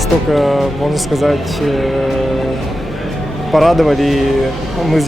нас только, можно сказать, порадовали. И мы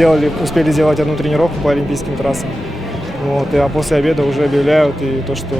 успели сделать одну тренировку по олимпийским трассам. Вот, а после обеда уже объявляют и то, что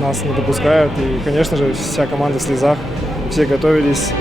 нас не допускают. И, конечно же, вся команда в слезах, все готовились.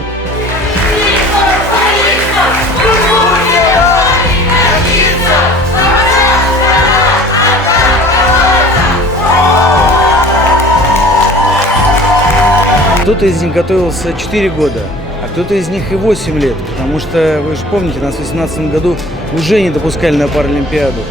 Кто-то из них готовился 4 года, а кто-то из них и 8 лет, потому что, вы же помните, нас в 2018 году уже не допускали на Паралимпиаду.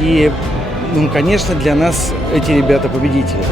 И, конечно, для нас эти ребята победители.